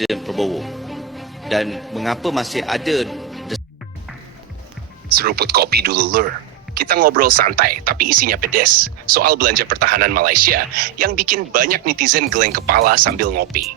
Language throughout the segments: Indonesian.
Presiden Prabowo dan mengapa masih ada Seruput kopi dulu lur. Kita ngobrol santai tapi isinya pedes soal belanja pertahanan Malaysia yang bikin banyak netizen geleng kepala sambil ngopi.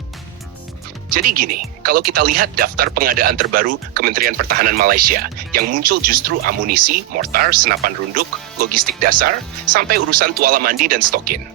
Jadi gini, kalau kita lihat daftar pengadaan terbaru Kementerian Pertahanan Malaysia, yang muncul justru amunisi, mortar, senapan runduk, logistik dasar, sampai urusan tuala mandi dan stokin.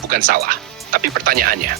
Bukan salah, tapi pertanyaannya,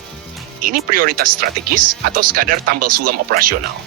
ini prioritas strategis atau sekadar tambal sulam operasional?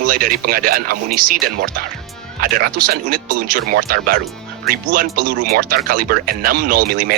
Mulai dari pengadaan amunisi dan mortar. Ada ratusan unit peluncur mortar baru, ribuan peluru mortar kaliber 60 mm,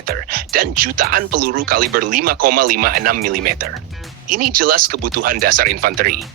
dan jutaan peluru kaliber 5,56 mm. Ini jelas kebutuhan dasar infanteri.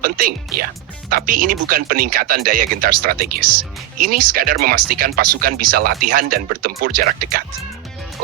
Penting, ya. Tapi ini bukan peningkatan daya gentar strategis. Ini sekadar memastikan pasukan bisa latihan dan bertempur jarak dekat.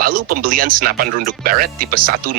Lalu pembelian senapan runduk Barrett tipe 107.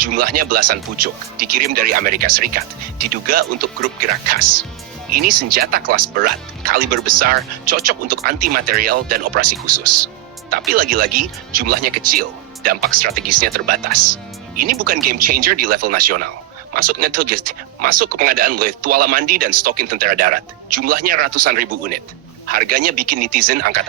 Jumlahnya belasan pucuk, dikirim dari Amerika Serikat, diduga untuk grup gerak khas. Ini senjata kelas berat, kaliber besar, cocok untuk anti-material dan operasi khusus. Tapi lagi-lagi, jumlahnya kecil, dampak strategisnya terbatas. Ini bukan game changer di level nasional. Masuk ke pengadaan oleh tuala mandi dan stokin tentara darat. Jumlahnya ratusan ribu unit. Harganya bikin netizen angkat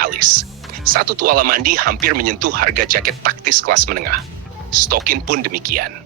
alis. Satu tuala mandi hampir menyentuh harga jaket taktis kelas menengah. Stokin pun demikian.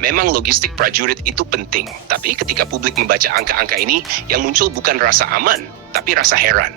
Memang logistik prajurit itu penting, tapi ketika publik membaca angka-angka ini, yang muncul bukan rasa aman, tapi rasa heran.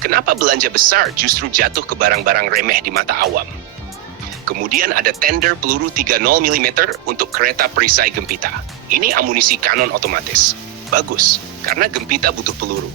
Kenapa belanja besar justru jatuh ke barang-barang remeh di mata awam? Kemudian ada tender peluru 30 mm untuk kereta perisai Gempita. Ini amunisi kanon otomatis. Bagus, karena Gempita butuh peluru.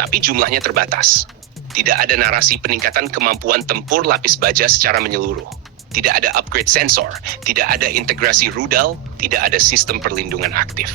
Tapi jumlahnya terbatas. Tidak ada narasi peningkatan kemampuan tempur lapis baja secara menyeluruh. Tidak ada upgrade sensor, tidak ada integrasi rudal, tidak ada sistem perlindungan aktif.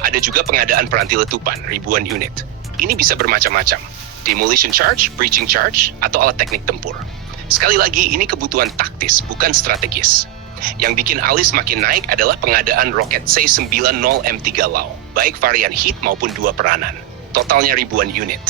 Ada juga pengadaan peranti letupan, ribuan unit. Ini bisa bermacam-macam. Demolition charge, breaching charge, atau alat teknik tempur. Sekali lagi, ini kebutuhan taktis, bukan strategis. Yang bikin alis makin naik adalah pengadaan roket C-90M3 Lau, baik varian hit maupun dua peranan. Totalnya ribuan unit.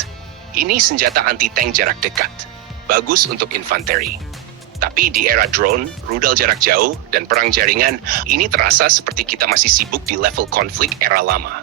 Ini senjata anti-tank jarak dekat. Bagus untuk infanteri. Tapi di era drone, rudal jarak jauh, dan perang jaringan, ini terasa seperti kita masih sibuk di level konflik era lama.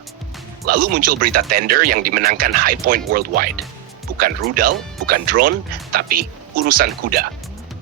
Lalu muncul berita tender yang dimenangkan High Point Worldwide. Bukan rudal, bukan drone, tapi urusan kuda.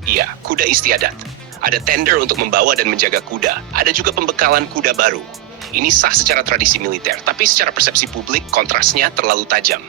Iya, kuda istiadat. Ada tender untuk membawa dan menjaga kuda. Ada juga pembekalan kuda baru. Ini sah secara tradisi militer, tapi secara persepsi publik kontrasnya terlalu tajam.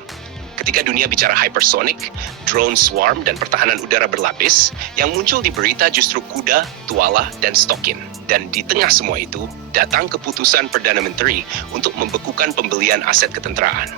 Ketika dunia bicara hypersonic, drone swarm, dan pertahanan udara berlapis, yang muncul di berita justru kuda, tuala, dan stokin. Dan di tengah semua itu, datang keputusan Perdana Menteri untuk membekukan pembelian aset ketenteraan.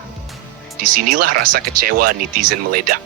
Disinilah rasa kecewa netizen meledak.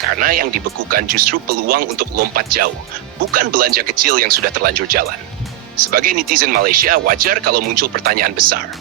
Karena yang dibekukan justru peluang untuk lompat jauh, bukan belanja kecil yang sudah terlanjur jalan. Sebagai netizen Malaysia, wajar kalau muncul pertanyaan besar.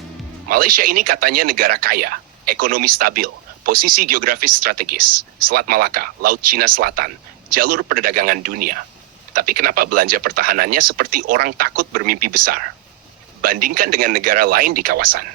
Malaysia ini katanya negara kaya, ekonomi stabil, posisi geografis strategis, Selat Malaka, Laut Cina Selatan, jalur perdagangan dunia. Tapi kenapa belanja pertahanannya seperti orang takut bermimpi besar? Bandingkan dengan negara lain di kawasan.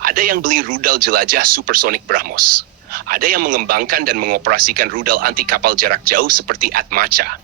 Ada yang beli rudal jelajah supersonik BrahMos. Ada yang mengembangkan dan mengoperasikan rudal anti kapal jarak jauh seperti Atmaca.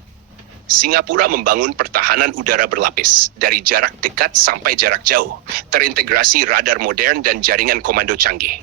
Singapura membangun pertahanan udara berlapis, dari jarak dekat sampai jarak jauh, terintegrasi radar modern dan jaringan komando canggih.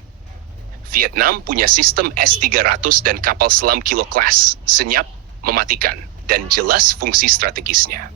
Vietnam punya sistem S-300 dan kapal selam kilo class, senyap, mematikan, dan jelas fungsi strategisnya.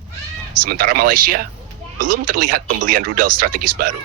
Sementara Malaysia, belum terlihat pembelian rudal strategis baru.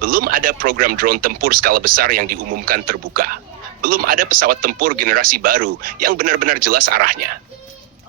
Belum ada program drone tempur skala besar yang diumumkan terbuka. Belum ada pesawat tempur generasi baru yang benar-benar jelas arahnya.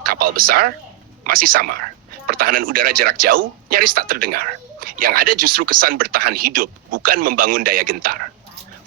Kapal besar masih samar. Pertahanan udara jarak jauh nyaris tak terdengar. Yang ada justru kesan bertahan hidup, bukan membangun daya gentar.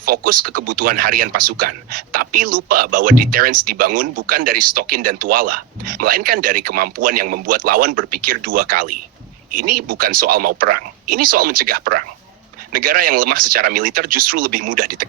Fokus ke kebutuhan harian pasukan, tapi lupa bahwa deterrence dibangun bukan dari stokin dan tuala, melainkan dari kemampuan yang membuat lawan berpikir dua kali. Ini bukan soal mau perang, ini soal mencegah perang. Negara yang lemah secara militer justru lebih mudah ditekan.